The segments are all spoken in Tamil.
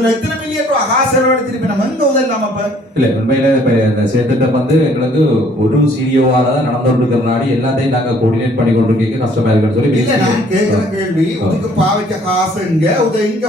இதுல எத்தனை மில்லியன் ரூபாய் காசு செலவழிச்சிருப்பேன் நம்ம எங்க உதவலாம் அப்ப இல்ல உண்மையில இப்ப இந்த சேர்த்துட்ட வந்து எங்களுக்கு ஒரு சிடிஓவால தான் நடந்து கொண்டிருக்கிறனாடி எல்லாத்தையும் நாங்க கோஆர்டினேட் பண்ணி கொண்டிருக்க கஷ்டமா இருக்குன்னு சொல்லி இல்ல நான் கேட்கிற கேள்வி உனக்கு பாவிக்க காசு இங்க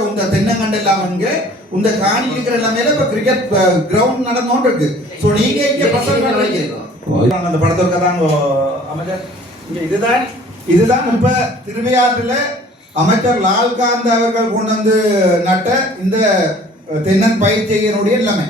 உங்க தென்னங்கண்டு எல்லாம் இங்க உங்க காணி இருக்கிற எல்லாமே இப்ப கிரிக்கெட் கிரவுண்ட் நடந்தோன்னு இருக்கு சோ நீங்க இங்க பசங்க அந்த படத்திற்கு தான் அமைச்சர் இங்க இதுதான் இப்ப திருவையாற்றுல அமைச்சர் லால்காந்த் அவர்கள் கொண்டு வந்து நட்ட இந்த தென்னன் பயிற்சியினுடைய எல்லாமே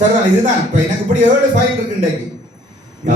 சரிதான். இதுதான் இப்ப எனக்கு இப்படி 7 ஃபைல் இருக்கு இன்றைக்கு.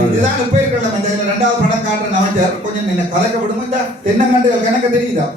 இதுதான் இப்ப இருக்கலாம். இந்த 2வது படம் காட்டுற அமைச்சர் கொஞ்சம் என்ன கலக்க விடுமோ இந்த தென்னங்கண்டுகள் கணக்கு தெரியுதா?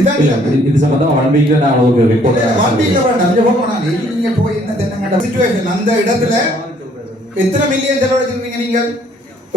இதான் இது சம்பந்தமா 1 வீக்ல நான் ஒரு ரிப்போர்ட் 1 வீக்ல வேண்டாம் இங்க போகணும். நீங்க போய் என்ன தென்னங்கண்ட சிச்சுவேஷன் அந்த இடத்துல எத்தனை மில்லியன் செலவழிச்சிருக்கீங்க நீங்கள்?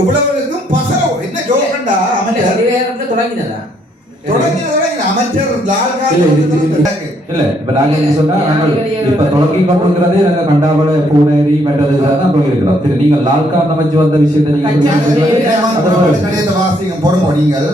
இவ்வளவுக்கும் பசரோ என்ன ஜோக்கண்டா அமைச்சர் தொடங்கினதா அமைச்சர் லால்காந்த் இல்ல இப்ப நாங்க என்ன சொன்னா இப்ப தொடங்கி கொண்டிருக்கிறதே நாங்க கண்டாவள பூனேரி மெட்டதுதான் போயிருக்கிறோம். நீங்க லால்காந்த் அமைச்சு வந்த விஷயத்தை நீங்க வாசிக்கும் போடும்போது நீங்கள்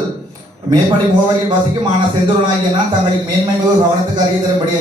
மேற்படி முகவரியில் வாசிக்கும் ஆனா செந்தூரநாயகனால் தங்களின் மேன்மை மிகு கவனத்துக்கு அறிய தரும்படி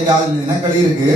இனக்களி இருக்கு.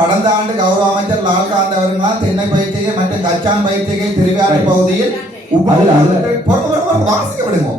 கடந்த ஆண்டு கௌரவ அமைச்சர் லால்காந்த் அவர்களால் தென்னை பயிற்சியை மற்றும் கச்சான் பயிற்சியை திருவிழாட்டு பகுதியில் வாசிக்கப்படுங்க.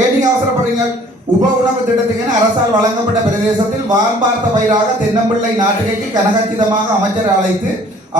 ஏன் நீங்க அவசரப்படுறீங்க? உப உணவு திட்டத்துக்கு அரசால் வழங்கப்பட்ட பிரதேசத்தில் வார்பார்த்த பயிராக தென்னம்பிள்ளை நாட்டுகைக்கு கனகச்சிதமாக அமைச்சர் அழைத்து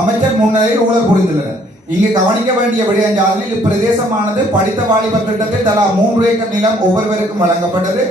அமைச்சர் முன்னிலையில் ஊழல் புரிந்துள்ளனர். இங்கு கவனிக்க வேண்டிய விடயஞ்சாதலில் இப்பிரதேசமானது படித்த வாலிபர் திட்டத்தில் தலா 3 ஏக்கர் நிலம் ஒவ்வொருவருக்கும் வழங்கப்பட்டது.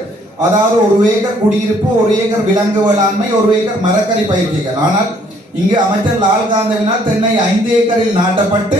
அதாவது 1 ஏக்கர் குடியிருப்பு, 1 ஏக்கர் விலங்கு வேளாண்மை, 1 ஏக்கர் மரக்கறி பயிற்சிகள். ஆனால் இங்கு அமைச்சர் லால்காந்தவினால் தென்னை 5 ஏக்கரில் நாட்டப்பட்டு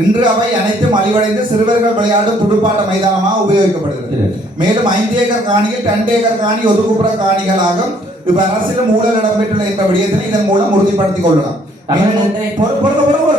இன்று அவை அனைத்தும் அழிவடைந்து சிறுவர்கள் விளையாடும் துடுப்பாட்ட மைதானமாக உபயோகிக்கப்படுகிறது. மேலும் 5 ஏக்கர் காணியில் 2 ஏக்கர் காணி ஒதுக்குப்புற காணிகளாகும். இப்ப அரசிலும் ஊழல் இடம்பெற்றுள்ள இந்த விடயத்தினை இதன் மூலம் உறுதிப்படுத்திக் கொள்ளலாம்.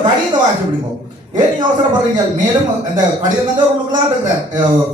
கடிதத்தை வாசி பிடிக்கும். ஏன் நீங்க அவசரப்படுறீங்க? மேலும் இந்த கடிதம் தான் உள்ளுக்குள்ளா இருக்கிறார்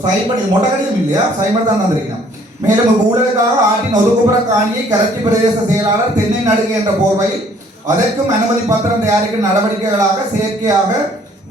சைன் பண்ணி மொட்டை கடிதம் இல்லையா? சைன் தான் தந்திருக்கீங்க. மேலும் ஊழலுக்காக ஆற்றின் ஒதுக்குப்புற காணியை கரச்சி பிரதேச செயலாளர் தென்னை நடுகை என்ற போர்வையில் அதற்கும் அனுமதி பத்திரம் தயாரிக்கும் நடவடிக்கைகளாக செயற்கையாக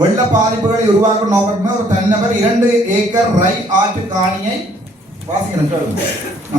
வெள்ள பாதிப்புகளை உருவாக்கும் நோக்கமே ஒரு தனிநபர் 2 ஏக்கர் ரை ஆற்று காணியை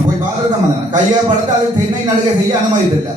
போய் பாதுகாக்க கையகப்படுத்த அது தென்னை நடுகை செய்ய அனுமதித்தில்லை.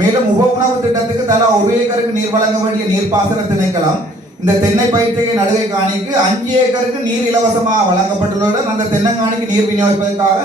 மேலும் உப உணவு திட்டத்துக்கு தலா 1 ஏக்கருக்கு நீர் வழங்க வேண்டிய நீர்ப்பாசன திணைக்களம் இந்த தென்னை பயிற்சியை நடுகை காணிக்கு 5 ஏக்கருக்கு நீர் இலவசமாக வழங்கப்பட்டுள்ளதுடன் அந்த தென்னங்காணிக்கு நீர் விநியோகிப்பதற்காக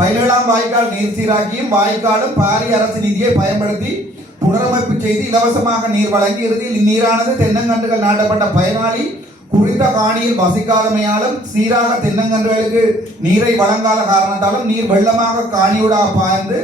17ஆம் வாய்க்கால் நீர் சீராக்கியும் வாய்க்காலும் பாரிய அரசு நிதியை பயன்படுத்தி புனரமைப்பு செய்து இலவசமாக நீர் வழங்கி இறுதியில் இந்நீரானது தென்னங்கன்றுகள் நாட்டப்பட்ட பயனாளி குறித்த காணியில் வசிக்காதமையாலும் சீராக தென்னங்கன்றுகளுக்கு நீரை வழங்காத காரணத்தாலும் நீர் வெள்ளமாக காணியூடாக பாய்ந்து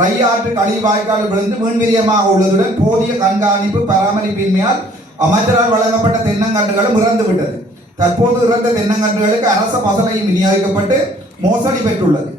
ரை ஆற்று கழி வாய்க்கால் விழுந்து மீன்விரியமாக உள்ளதுடன் போதிய கண்காணிப்பு பராமரிப்பின்மையால் அமைச்சரால் வழங்கப்பட்ட தென்னங்கன்றுகளும் இறந்துவிட்டது. தற்போது இறந்த தென்னங்கன்றுகளுக்கு அரச பசலையும் விநியோகிக்கப்பட்டு மோசடி பெற்றுள்ளது.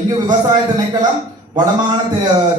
இங்கு விவசாய திணைக்களம் வடமான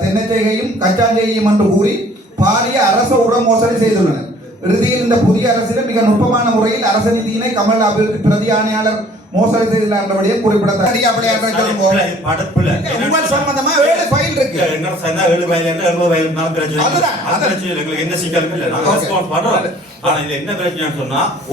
தென்னச்செய்கையும் கச்சாஞ்செய்கையும் என்று கூறி பாரிய அரச உர மோசடி செய்துள்ளனர். இறுதியில் இந்த புதிய அரசிடம் மிக நுட்பமான முறையில் அரச நிதியினை கமல் அபிவிருத்தி பிரதி ஆணையாளர் மோசடி செய்துள்ளார் என்றபடியே குறிப்பிடத்தக்கது.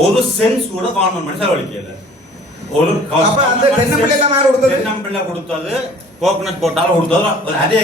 ஒரு சென்ஸ் கூட கவர்மெண்ட் செலவழிக்கல. ஒரு தென்னம்பிள்ளை கொடுத்தது கோகனட் போட்டால கொடுத்தது அதே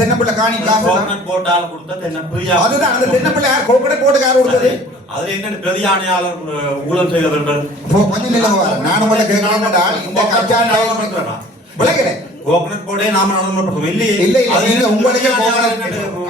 தென்னம்பிள்ளை காணி கோகனட் போட்டால கொடுத்தது தென்னம்பிள்ளை அதுதான் அந்த தென்னம்பிள்ளை கோகனட் போட்டு யார் கொடுத்தது? அது என்ன பிரதி ஆணையாளர் ஊழல் செய்தவர்கள் கொஞ்சம் நிலவுவார். நானும் இந்த கச்சான் விளக்கல கோகனட் போட்டே நாம நடந்து இல்லை இல்லை உங்களுக்கு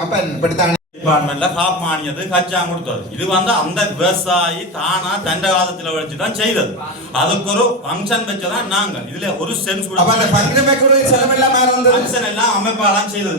அப்ப இப்படித்தான் டிபார்ட்மெண்ட்ல காப் மானியது கச்சா கொடுத்தது. இது அந்த விவசாயி தானா தண்ட காலத்துல வச்சுதான் செய்தது. அதுக்கு ஒரு ஃபங்க்ஷன் வச்சதான் நாங்க இதுல ஒரு சென்ஸ் கூட ஃபங்க்ஷன் எல்லாம் அமைப்பாலாம் செய்தது.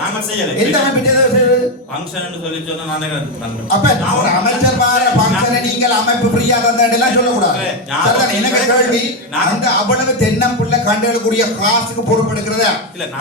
நாங்க செய்யல ஃபங்க்ஷன் சொல்லி சொன்னா நான் அமைச்சர் நீங்கள் அமைப்பு ஃப்ரீயா தந்தெல்லாம் சொல்லக்கூடாது. எனக்கு கேள்வி அந்த அவ்வளவு தென்னம்பிள்ளை கண்டுகளுக்குரிய காசுக்கு பொறுப்பெடுக்கிறதா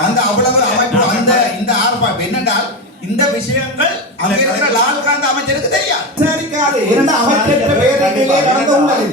அந்த அவ்வளவு அமைப்பு அந்த இந்த ஆர்ப்பாட்டம் என்னென்றால் இந்த விஷயங்கள் அங்க இருக்கிற லால்காந்த் அமைச்சருக்கு தெரியாது. சரிக்காது இரண்டு அமைச்சர் பேரணியிலே நடந்து உள்ளது.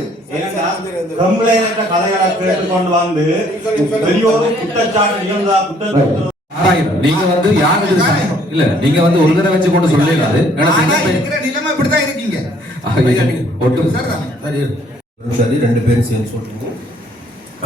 கம்ப்ளைன்ட் கதைகளை கேட்டுக்கொண்டு வந்து பெரியோரு குற்றச்சாட்டு நிகழ்ந்தா குற்றச்சாட்டு நீங்க யாரு இல்ல நீங்க ஒரு தடவை வச்சு கொண்டு சொல்லலாது. இருக்கிற நிலைமை இப்படிதான் இருக்கீங்க. ஒட்டு சரி 2 பேரும் சேர்ந்து சொல்றீங்க.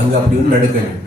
அங்க அப்படி ஒன்று நடுக்கணும்.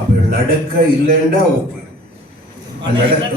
அப்போ நடக்க இல்லைன்னா ஓகே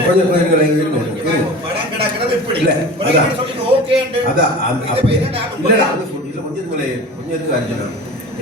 கொஞ்சம் படம் கிடக்கிறது இப்படி. இல்ல, ஒரு அதான். நீங்க சொல்றீங்க ஓகேன்னு. அதான் இப்ப என்னடா இல்லைடா அங்கே சொல்லி இல்லை கொஞ்சத்துக்கு அர்ஜுனா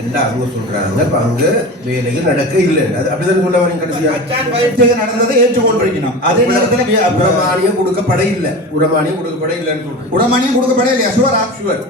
என்ன அவங்க சொல்றாங்க இப்போ அங்கே வேலைகள் நடக்க இல்லை அது அப்படிதான் சொல்ல வரீங்க கடைசியாக கச்சான் பயிற்சிகள் நடந்ததை ஏற்றுக்கொண்டிருக்கணும். அதே நேரத்தில் உரமானியம் கொடுக்கப்பட இல்லை உரமானியம் கொடுக்கப்பட இல்லைன்னு சொல்றேன் உடமானியம் கொடுக்கப்பட இல்லையா? ஷுவரா? ஷுவர்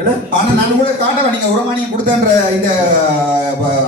என்ன ஆனா நான் கூட காட்டவா நீங்க உரமானியம் கொடுத்தன்ற இந்த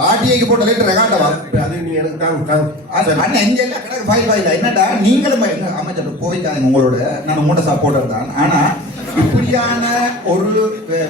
ஆர்டிஐக்கு போட்ட லெட்டரை காட்டவா? அது நீ எனக்கு தாங்க அண்ணன் இங்க எல்லாம் கிடக்கு ஃபைல் என்னடா நீங்களும் அமைச்சர் போய்க்காங்க உங்களோட நான் உங்களோட சப்போர்ட்டர் தான். ஆனா இப்படியான ஒரு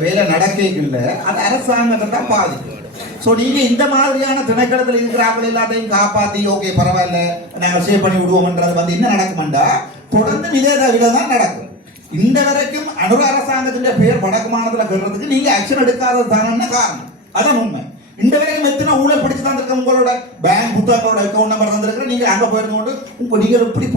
வேலை நடக்கல அது அரசாங்கத்தை தான் பாதிக்கும். ஸோ நீங்க இந்த மாதிரியான திணைக்களத்தில் இருக்கிறார்கள் எல்லாத்தையும் காப்பாத்தி ஓகே பரவாயில்ல நாங்கள் சேவ் பண்ணி விடுவோம்ன்றது வந்து என்ன நடக்குமெண்டா தொடர்ந்து இதே விட தான் நடக்கும். இந்த வரைக்கும் அனுர அரசாங்கத்தின் பேர் வடக்கு மாநிலத்தில் கெடுறதுக்கு நீங்க ஆக்ஷன் எடுக்காதது தானே காரணம். அதான் உண்மை. இந்த வரைக்கும் எத்தனை ஊழல் பிடிச்சு தந்திருக்க உங்களோட பேங்க் புத்தகங்களோட அக்கௌண்ட் நம்பர் தந்திருக்கிற நீங்க அங்க போயிருந்து கொண்டு உங்க நீங்க எப்படி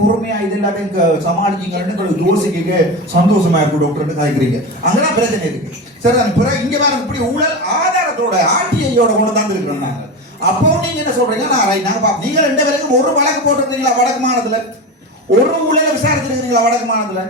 பொறுமையா இது எல்லாத்தையும் சமாளிச்சீங்கன்னு யோசிக்க சந்தோஷமா இருக்கு டாக்டர் காய்க்கிறீங்க. அங்கதான் பிரச்சனை இருக்கு. சரி பிறகு இங்க வேற இப்படி ஊழல் ஆதாரத்தோட ஆர்டிஐயோட கொண்டு தந்திருக்கிறோம் நாங்க. அப்போ நீங்க என்ன சொல்றீங்க? நாங்க பாப்போம். நீங்க ரெண்டு பேருக்கும் ஒரு வழக்கு போட்டிருந்தீங்களா வடக்கு மாநிலத்துல? ஒரு ஊழலை விசாரிச்சிருக்கீங்களா வடக்கு மாநிலத்துல?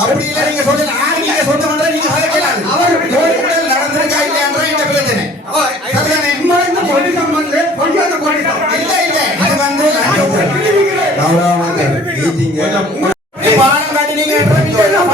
அப்படி இல்ல நீங்க சொல்லுங்க. நீங்க சொன்ன மாதிரி நீங்க கேட்கலாம். அவர் நடந்திருக்கா இல்லையான்ற இந்த பிரச்சனை. சரிதானே? இல்ல இல்ல இது வந்து பாடம் காட்டி நீங்க சரிதானே?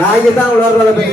நாய்க்கு தான் உணர்றதை பற்றி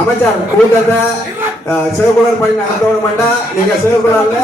அமைச்சர் கூட்டத்தை சிவகுலர் பண்ணி நடத்தணும்டா நீங்க சிவகுலர்ல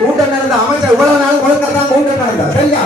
கூட்டம் நடந்த அமைச்சர் இவ்வளவு நாள் ஒழுங்கத்தான் கூட்டம் நடந்த சரியா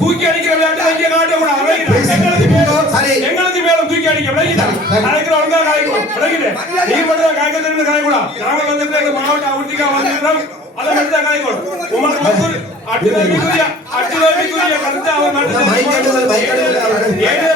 தூக்கி அடிக்கிற விளையாட்டு எங்களுக்கு மேல தூக்கி அடிக்க காய்க்கிற ஒழுங்கா காய்க்கும் நீ மட்டும் காய்க்கிறது காய்க்கூடாது. நாங்க வந்து மாவட்ட அவர்த்திக்கா வந்திருக்கிறோம் அதை மட்டும் தான் காய்க்கணும். உங்களுக்கு அட்டுதவிக்குரிய கருத்து அவர்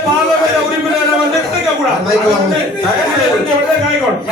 பாராளுமன்ற உறுப்பினர் வந்து எடுத்துக்க கூடாது. காய்க்கணும்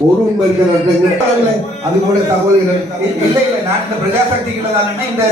ஒரு அது கூட தகவல்கள் இல்ல இல்ல நாட்டில் பிரஜாசக்திகள் தானே இந்த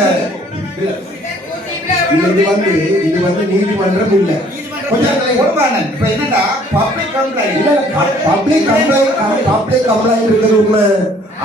இது வந்து நீதிமன்றம் இல்ல இப்ப என்னடா பப்ளிக் கம்ப்ளைண்ட் இருக்கிறது உண்மை.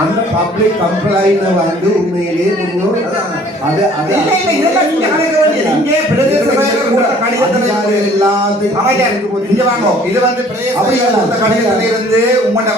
அந்த பப்ளிக் கம்ப்ளைண்ட் வந்து உண்மையிலேயே உங்களோட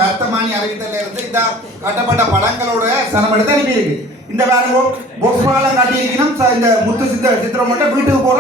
வர்த்தமானி அறிவித்தல இருந்து இந்த கட்டப்பட்ட படங்களோட சனமெடுத்து அனுப்பி இருக்கு. இந்த வேற பொக்ஸ்பாலம் காட்டியிருக்கணும். இந்த முத்து சித்திரம் மட்டும் வீட்டுக்கு போற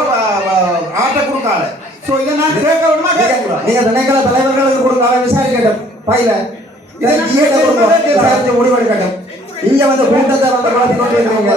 ஆட்ட குறுக்கால. சோ இதை நான் கேட்கணுமா கேட்கக்கூடாது? நீங்க திணைக்கள தலைவர்களுக்கு கொடுக்க விசாரிக்கட்டும் பையில முடிவெடுக்கட்டும். இங்க வந்து கூட்டத்தை வந்து குழப்பி கொண்டு இருக்கீங்க.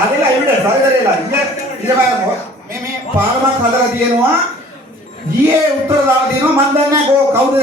ಅದೆಲ್ಲ ಇದೆ ಸಹೋದರ ಇಲ್ಲ ಇದೆ ಮೇಮೆ ಪಾಲ್ಮ ಕದರದೇನುವ ಈ ಉತ್ತರದಾದೇನು ಮಂದನ್ನ ಕೌದ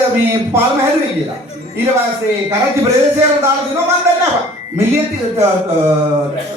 ಪಾಲ್ಮ ಹೆದರಿಗಿಲ್ಲ ඊට පස්සේ කරච්චි ප්‍රදේශයට දාලා දෙනවා මම දන්නවා මිලියන් 3.5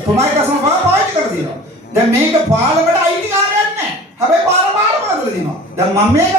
පාවිච්චි කරලා තියෙනවා. දැන් මේක පාලමට අයිති කාර්යයක් නැහැ. හැබැයි පාලම අතල දෙනවා. දැන් මම මේක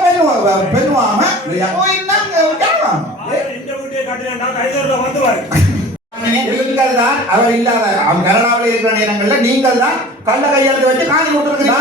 පෙන්නුවාම යකෝ ඉන්නම් කරනවා. இந்த வீட்டை கட்டினா கைதர்ல வந்து பாரு. நீங்கள் தான் அவர் இல்லாத கனடாவில் இருக்கிற நேரங்களில் நீங்கள் தான் கள்ள கையெழுத்து வச்சு காணி கொடுத்துருக்கீங்க.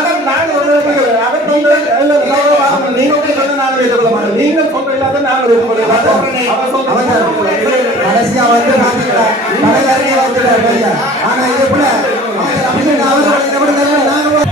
கடைசியா வந்து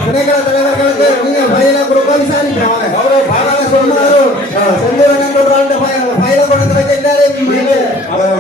திணைக்கள தலைவர்களுக்கு நீங்க பயில கொடுக்க விசாரிக்கிறோம்.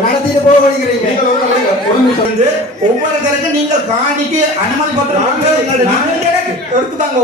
நடத்திட்டு போக முடிக்கிறீங்க. ஒவ்வொருத்தருக்கு நீங்க காணிக்கு அனுமதி பத்திரம் எடுத்துட்டாங்க.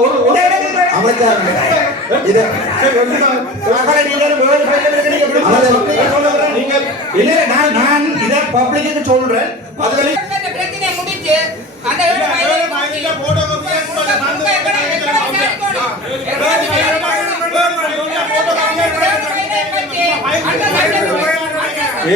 நான் இதை பப்ளிக்கு சொல்றேன். பிரச்சனை முடிச்சு அந்த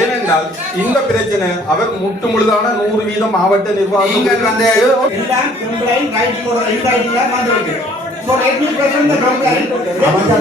ஏனென்றால் இந்த பிரச்சனை அவர் முட்டு முழுதான 100% மாவட்ட நிர்வாகம்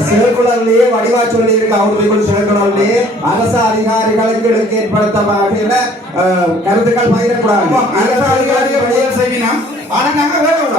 சிறகுழாவிலேயே வடிவா சொல்லி இருக்கு. அவர்களுக்கு சிறகுழாவிலேயே அரசு அதிகாரிகளுக்கு ஏற்படுத்தப்பட்ட கருத்துக்கள் பகிரக்கூடாது. அரசு அதிகாரிகள் விடயம் செய்யணும். ஆனா நாங்க வேணும்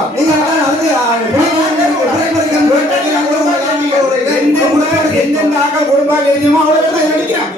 எந்தெந்தாக குடும்பம் எழுதியுமோ அவ்வளவு நடிக்கிறோம்.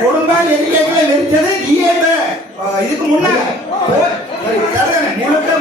குடும்பம் எண்ணிக்கைகளை வெறிச்சது இதுக்கு முன்னாடி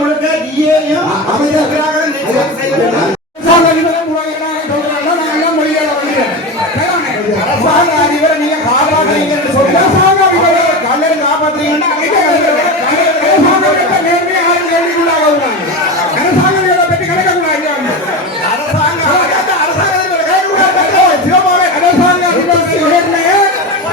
முழுக்க ஈயையும் அமைச்சர்களாக அரசாங்க அதிபரை நீங்க காப்பாற்றுறீங்க கல்லறை காப்பாற்றுறீங்கன்னா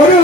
ஒரு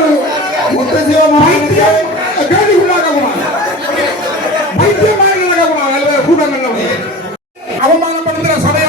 அவமானப்படுத்துற சபை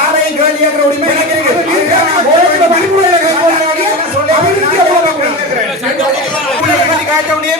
ஆரையும் கேள்வி கேட்கிற உரிமை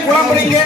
குழம்புறீங்க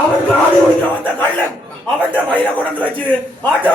அவருக்கு ஆடு கொடுக்க வந்த கள்ளன் அவன் பயிர கொண்டு வச்சு ஆட்டோ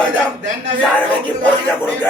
கொடுக்க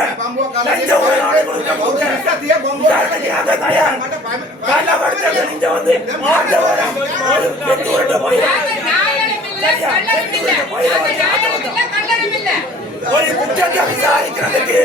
ஒரு குற்றத்தை விசாரிக்கிறதுக்கு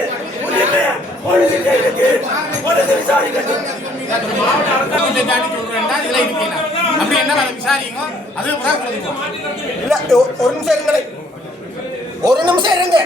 ஒரு நிமிஷம் இருங்க.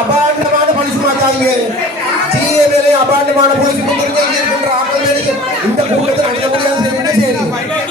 அபாண்டமான பலிசு மாத்தாங்க. ஜிஏ மேலே அபாண்டமான போலீஸ் இருக்கின்ற இந்த கூட்டத்தில் அணிய முடியாது.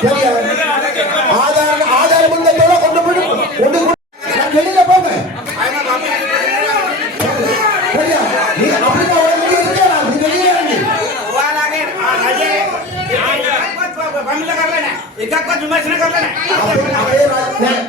சரி ஆதாரம் கொண்டு போய் வெளியில போங்க.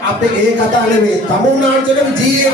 आपने एक आता आले में तमिलनाडु जगह जीए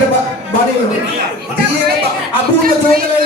बड़े जीए अबू को छोड़ ले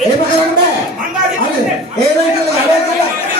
ये मकान में अरे ये नहीं कर अरे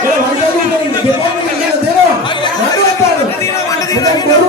ये भाषा भी डिपार्टमेंट में दे रहा मालूम है पर मुझे करो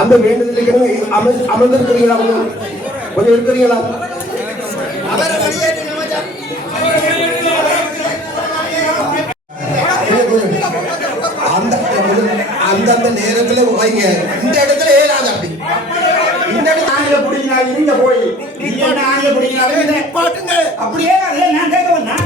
அந்த வேண்டுதலுக்கு அமர்ந்திருக்கிறீங்களா? கொஞ்சம் இருக்கிறீங்களா? அந்தந்த நேரத்துல வைங்க. இந்த இடத்துல ஏறாது அப்படி. இந்த இடத்துல ஆணில புடிங்கினாலும் நீங்க போய் நீங்க ஆணில புடிங்கினாலும் இந்த பாட்டுங்க. அப்படியே அதே நான் கேட்க வந்தேன்.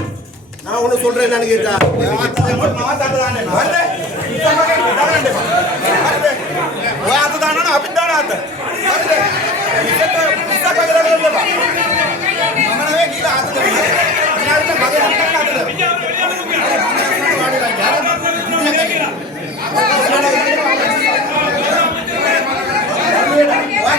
நான் ஒண்ணு சொல்றேன் என்னன்னு கேட்டா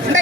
இந்த